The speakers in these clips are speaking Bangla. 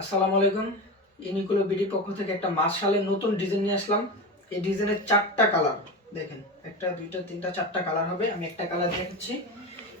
আসসালামু আলাইকুম। ইউনিকুলো বিডি পক্ষ থেকে একটা মার্শালের নতুন ডিজাইন নিয়ে আসলাম। এই ডিজাইনের 4টা কালার দেখেন, একটা দুইটা তিনটা 4টা কালার হবে। আমি একটা কালার দেখাচ্ছি।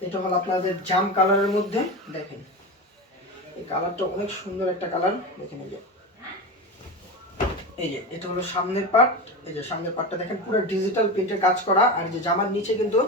এটা হলো আপনাদের জাম কালারের মধ্যে। দেখেন এই কালারটা অনেক সুন্দর একটা কালার। দেখেন এই যে এটা হলো সামনের পার্ট। এই যে সামনের পার্টটা দেখেন পুরো ডিজিটাল প্রিন্টের কাজ করা, আর যে জামার নিচে কিন্তু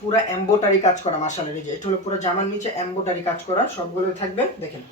পুরো এমব্রয়ডারি কাজ করা মার্শালের। এই যে এটা হলো পুরো জামার নিচে এমব্রয়ডারি কাজ করা, সবগুলো থাকবে। দেখেন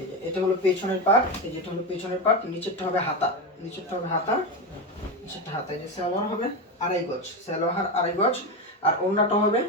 এই যে এটা হলো পেছনের পার্ট। এই যে এটা হলো পেছনের পার্ট, নিচেরটা হবে হাতা, নিচেরটা হবে হাতা, নিচেরটা হাতা। এই যে সালোয়ার হবে আড়াই গজ, সালোয়ার আড়াই গজ। আর ওড়নাটা হবে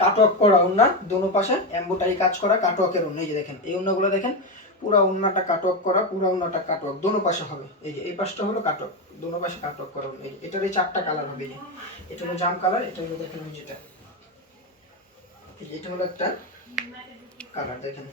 কাটওয়ার্ক করা ওড়না, দোনো পাশে এমব্রয়ডারি কাজ করা কাটওয়ার্কের ওড়না। এই যে দেখেন এই ওড়নাগুলো দেখেন পুরো ওড়নাটা কাটওয়ার্ক করা, পুরো ওড়নাটা কাটওয়ার্ক দোনো পাশে হবে। এই যে এই পাশটা হলো কাটওয়ার্ক, দোনো পাশে কাটওয়ার্ক করা। এই যে এটার এই 4টা কালার হবে। এই যে এটা হলো জাম কালার, এটা হলো দেখেন যেটা, এই যে এটা হলো একটা কালার। দেখেন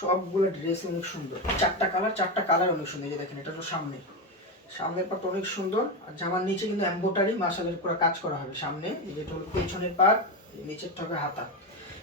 সবগুলো ড্রেস অনেক সুন্দর, 4টা কালার, 4টা কালার অনেক সুন্দর। এই যে দেখেন এটা হলো সামনের পার্ট অনেক সুন্দর। আর জামার নিচে কিন্তু এমব্রয়ডারি মার্শালের পুরো কাজ করা হবে সামনে। এই যেটা হলো পেছনের পার্ট, নিচেরটা হবে হাতা,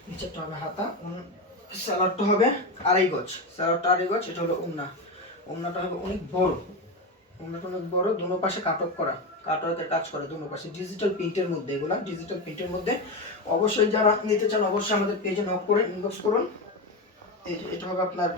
নিচেরটা হবে হাতা। সালোয়ারটা হবে আড়াই গজ, সালোয়ারটা আড়াই গজ। এটা হলো ওড়না, ওড়নাটা হবে অনেক বড়, ওড়নাটা অনেক বড়, দোনো পাশে কাটওয়ার্ক করা, কাটওয়ার্কের কাজ করে দোনো পাশে ডিজিটাল প্রিন্টের মধ্যে। এগুলা ডিজিটাল প্রিন্টের মধ্যে। অবশ্যই যারা নিতে চান অবশ্যই আমাদের পেজে নক করে ইনবক্স করুন। এই যে এটা হবে আপনার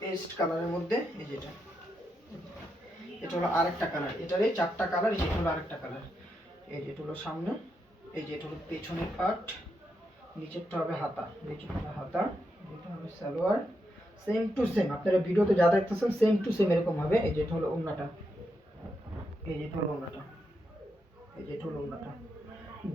পেস্ট কালারের মধ্যে। এই যে এটা হলো আরেকটা কালার, এটারই 4টা কালার। এই যে এটা হলো আরেকটা কালার। এই যে এটা হলো সামনে, এই যে এটা হলো পেছনের পার্ট, নিচেরটা হবে হাতা, নিচেরটা হবে হাতা, এটা হবে সালোয়ার। সেম টু সেম আপনারা ভিডিওতে যা দেখতেছেন সেম টু সেম এরকম হবে। এই যে এটা হলো ওড়নাটা, এই যে এটা হলো ওড়নাটা, এই যে এটা হলো ওড়নাটা।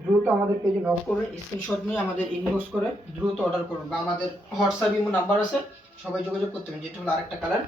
দ্রুত আমাদের পেজে নক করে স্ক্রিনশট নিয়ে আমাদের ইনবক্স করে দ্রুত অর্ডার করুন, বা আমাদের হোয়াটসঅ্যাপ ইমো নাম্বার আছে, সবাই যোগাযোগ করতে পারেন। যেটা হলো আরেকটা কালার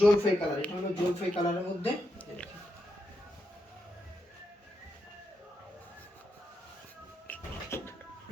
জলফাই কালার, এটা হলো জলফাই কালারের মধ্যে।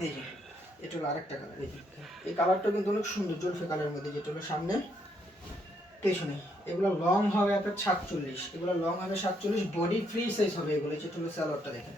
এই যে এটা হলো আরেকটা কালার। এই যে এই কালারটা কিন্তু অনেক সুন্দর জলফাই কালারের মধ্যে। যেটা হলো সামনে পেছনে। এগুলো লং হবে আপনার 47, এগুলো লং হবে 47, বডি ফ্রি সাইজ হবে এগুলো। যেটা হলো সালোয়ারটা দেখেন,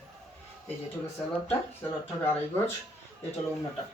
এই যে এটা হলো সালোয়ারটা, সালোয়ারটা হবে আড়াই গজ। এটা হলো ওড়নাটা,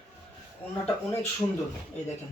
ওড়নাটা অনেক সুন্দর। এই দেখেন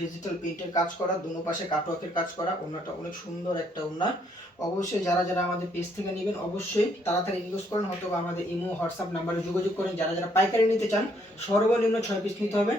ডিজিটাল প্রিন্টের কাজ করা, দোনো পাশে কাটওয়ার্কের কাজ করা। ওড়নাটা অনেক সুন্দর একটা ওড়না। অবশ্যই যারা যারা আমাদের পেজ থেকে নেবেন অবশ্যই তাড়াতাড়ি ইনভেস্ট করেন, হয়তো আমাদের ইমো হোয়াটসঅ্যাপ নাম্বারে যোগাযোগ করেন। যারা যারা পাইকারি নিতে চান সর্বনিম্ন 6 পিস নিতে হবে।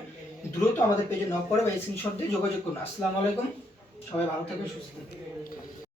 দ্রুত আমাদের পেজে নক করে বা স্ক্রিনশট দিয়ে যোগাযোগ করুন। আসসালামু আলাইকুম, সবাই ভালো থাকবেন, সুস্থ থাকবেন।